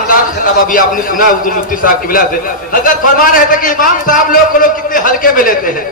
शानदार खिताब अभी आपने सुना हुजूर मुफ्ती साहब किबला से। हजरत फरमा रहे थे कि इमाम साहब लोग को लोग कितने हल्के में लेते हैं।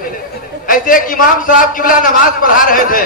ऐसे एक इमाम साहब किबला नमाज पढ़ा रहे थे,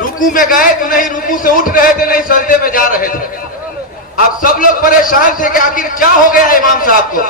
रुकू में गए तो नहीं रुकू से उठ रहे थे, नहीं सजदे में जा रहे थे। अब सब लोग परेशान थे कि आखिर क्या हो गया है इमाम साहब को।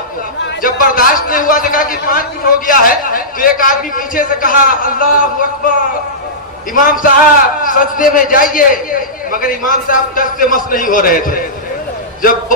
जब बर्दाश्त नहीं हुआ, देखा कि 5 मिनट हो गया है, तो एक आदमी पीछे से कहा अल्लाहु अकबर, इमाम साहब सजदे में जाइए। मगर इमाम साहब 10 से मस नहीं हो रहे थे। जब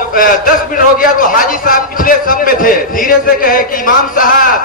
10 मिनट हो गया तो हाजी साहब पिछले सब में थे, धीरे से कहे कि इमाम साहब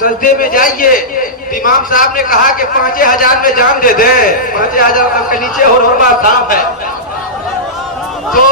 सजदे में जाइए। तो इमाम साहब ने कहा कि 5000 में जान दे दे, 5000 तक के नीचे और बात साफ है। तो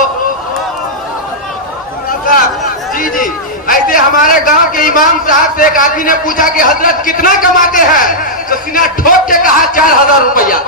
जी जी, ऐसे हमारे गांव के इमाम साहब से एक आदमी ने पूछा कि हजरत कितना कमाते हैं, तो सीना ठोक के कहा 4000 रुपया।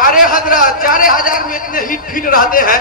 अरे हजरत 4000 में इतने हिट फिट रहते हैं,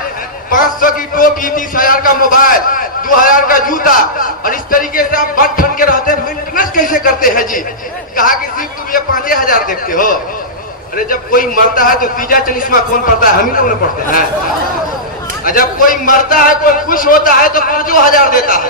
500 की टोपी, 30,000 का मोबाइल, 2000 का जूता, और इस तरीके से आप बट ठन के रहते हैं, मेंटेनेंस कैसे करते हैं जी? कहा कि सिर्फ तुम ये 5000 देखते हो। अरे जब कोई मरता है तो तीजा चलिस्मा कौन पढ़ता है? हम ही लोग पढ़ते हैं। जब कोई मरता है, कोई खुश होता है तो 5000 देता है,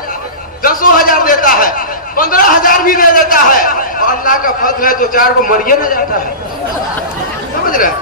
10,000 देता है, 15,000 भी दे देता है। और अल्लाह का फजल है तो 4 को मरिए न जाता है। समझ रहे हैं?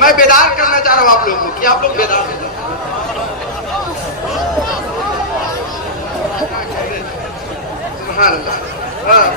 मैं बेदार करना चाह रहा हूँ आप लोगों को कि आप लोग बेदार हो।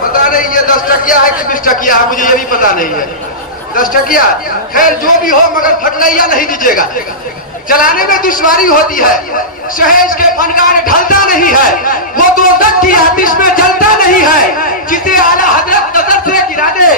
पता नहीं ये 10 टकिया है कि 20 टकिया है, मुझे ये भी पता नहीं है। 10 टकिया खैर जो भी हो, मगर फटलैया नहीं दीजिएगा। चलाने में दुश्वारी होती है, शहेज के फनकार ढलता नहीं है, वो दोज़ख की आतिश में जलता नहीं है, जिसे आला हजरत नजर से गिरा दे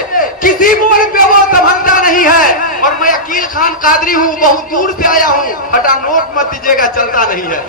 किसी मोड़ पे वो संभलता नहीं है। और मैं अकील खान कादरी हूँ, बहुत दूर से आया हूँ, हटा नोट मत दीजिएगा, चलता नहीं है,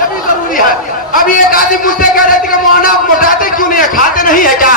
ये भी जरूरी है। अभी एक आदमी मुझसे कह रहे थे कि मौना आप मोटाते क्यों नहीं है, खाते नहीं है क्या?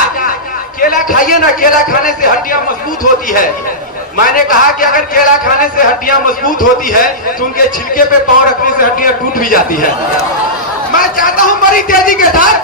केला खाइए ना, केला खाने से हड्डियां मजबूत होती है। मैंने कहा कि अगर केला खाने से हड्डियां मजबूत होती है तो उनके छिलके पे पांव रखने से हड्डियां टूट भी जाती है। मैं चाहता हूं बड़ी तेजी के साथ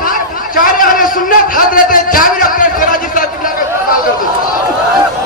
चारे अहले सुन्नत हजरत जाबिर अख्तर सिराजी साहब किबला का इस्तेमाल कर दूं।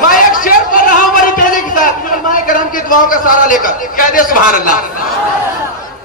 मैं एक शेर पढ़ रहा हूं बड़ी तेजी के साथ, उलमाए करम की दुआओं का सहारा लेकर। कह दे सुभान अल्लाह।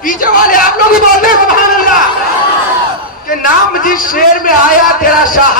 पीछे वाले आप लोग भी बोल दे सुभान अल्लाह। के नाम जिस शेर में आया तेरा शाह,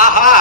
आहा,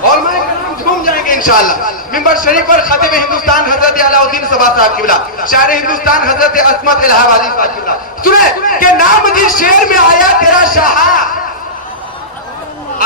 और मैं झूम जाएंगे इंशाअल्लाह। मिंबर शरीफ पर खतीब हिंदुस्तान हजरत अलाउद्दीन सबा साहब किबला, शायर हिंदुस्तान हजरत अस्मत इलाहाबादी साहब किबला। सुने के नाम जिस शेर में आया तेरा शाह,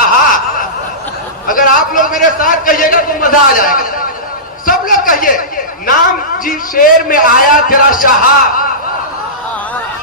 आहा। अगर आप लोग मेरे साथ कहिएगा तो मजा आ जाएगा। सब लोग कहिए, नाम जिस शेर में आया तेरा शाह।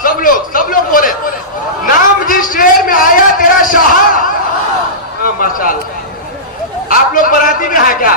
सब लोग बोले, नाम जिस शेर में आया तेरा शाह। हाँ माशाअल्लाह। आप लोग बराती में है क्या?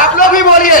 आप लोग भी बोलिए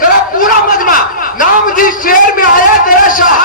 जरा, पूरा मजमा, नाम जिस शेर में आया तेरा शाह।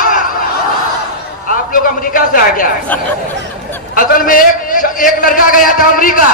आप लोग अमेरिका से आ गया। असल में एक लड़का गया था अमेरिका।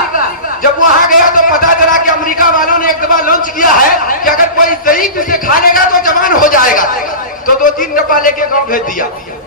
जब वहां गया तो पता चला कि अमेरिका वालों ने एक दफा लॉन्च किया है कि अगर कोई ज़ईफ इसे खा लेगा तो जवान हो जाएगा। तो 2-3 डब्बा लेके गांव भेज दिया।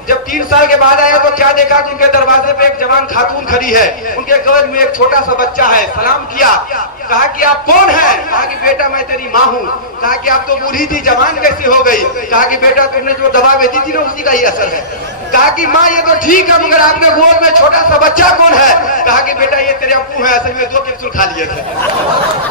जब 3 साल के बाद आया तो क्या देखा कि उनके दरवाजे पे एक जवान खातून खड़ी है, उनके गोद में एक छोटा सा बच्चा है। सलाम किया, कहा कि आप कौन है? कहा कि बेटा मैं तेरी माँ हूँ। कहा कि आप तो बूढ़ी थी, जवान कैसी हो गई? कहा कि बेटा तुमने जो दवा बेची थी ना उसी का ही असर है। कहा कि माँ ये तो ठीक है, मगर आपके गोद में छोटा सा बच्चा कौन है? कहा कि बेटा ये तेरे अब्बू है, असल में 2 कैप्सूल खा लिए थे।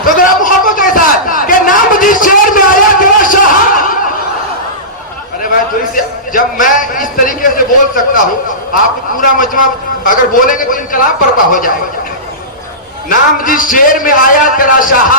तो जरा मोहब्बत के साथ कि नाम जिस शेर में आया तेरा शाह। अरे भाई थोड़ी सी, जब मैं इस तरीके से बोल सकता हूँ, आप पूरा मजमा अगर बोलेंगे तो इनकलाब बर्पा हो जाएगा। नाम जिस शेर में आया तेरा शाह,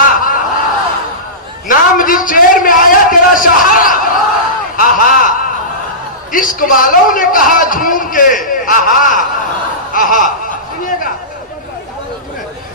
नाम जिस शेर में आया तेरा शाह, आहा। इश्क वालों ने कहा झूम के, आहा आहा। सुनिएगा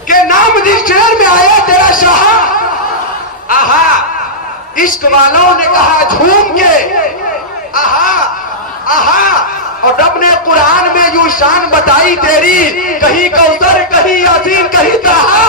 के नाम जिस शेर में आया तेरा शाह, आहा। इश्क वालों ने कहा झूम के, आहा आहा। और रब ने कुरान में यूं शान बताई तेरी, कहीं कौसर कहीं यासीन कहीं तहा।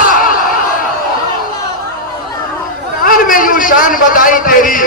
कुरान में यूं शान बताई तेरी,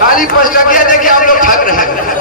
खाली 5 टकिया देखिए आप लोग थक रहे हैं।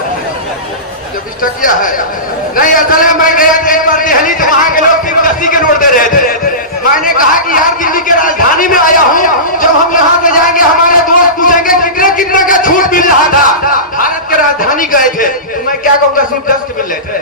का सिर्फ 10 के मिल रहे थे।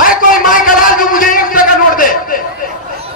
है कोई माई का लाल जो मुझे 1 रुपये का नोट दे?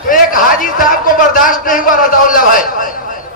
तो एक हाजी साहब को बर्दाश्त नहीं हुआ रजाउल्लाह भाई,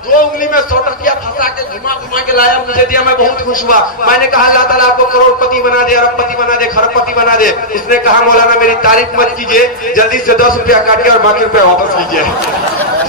2 उंगली में सोटकिया फंसा के घुमा घुमा के लाया, मुझे दिया, मैं बहुत खुश हुआ। मैंने कहा अल्लाह ताला आपको करोड़पति बना दे, अरबपति बना दे, खरबपति बना दे। उसने कहा मौलाना मेरी तारीफ मत कीजिए, जल्दी से 10 रुपया काटिए और बाकी रुपया वापस लीजिए।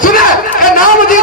सुने नाम जी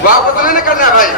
वापस नहीं करना है भाई।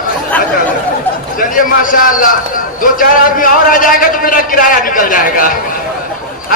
चलिए माशाअल्लाह, 2-4 आदमी और आ जाएगा तो मेरा किराया निकल जाएगा।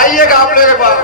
आइएगा आप लोग के पास,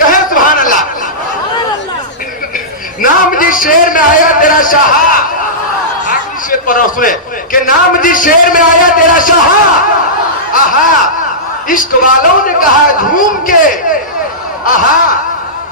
कहे सुभान अल्लाह। नाम जी शेर में आया तेरा शाह, आखिरी शेर पर सुने कि नाम जी शेर में आया तेरा शाह, आहा इश्क वालों ने कहा झूम के, आहा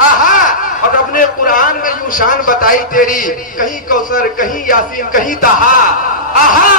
आहा। और अपने कुरान में यूं शान बताई तेरी, कहीं कौसर कहीं यासीन कहीं तहा, आहा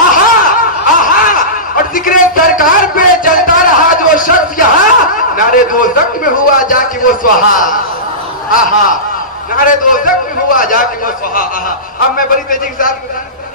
आहा आहा। और जिक्र सरकार पे चलता रहा जो शख्स यहाँ, नारे दोज़ख में हुआ जाके वो स्वाहा, आहा नारे दोज़ख में हुआ जाके वो स्वाहा, आहा। अब मैं बड़ी तेजी के साथ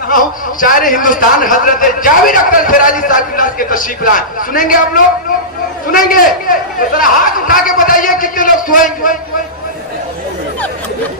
हूँ, शायर हिंदुस्तान हजरत जावेद अख्तर सिराजी साहब के तशरीफ लाए। सुनेंगे आप लोग? सुनेंगे तो जरा हाथ उठा के बताइए कितने लोग सुनेंगे?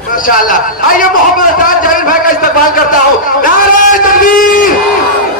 माशाअल्लाह। आइए मोहम्मद जावेद भाई का इस्तकबाल करता हूँ। नारे तकबीर,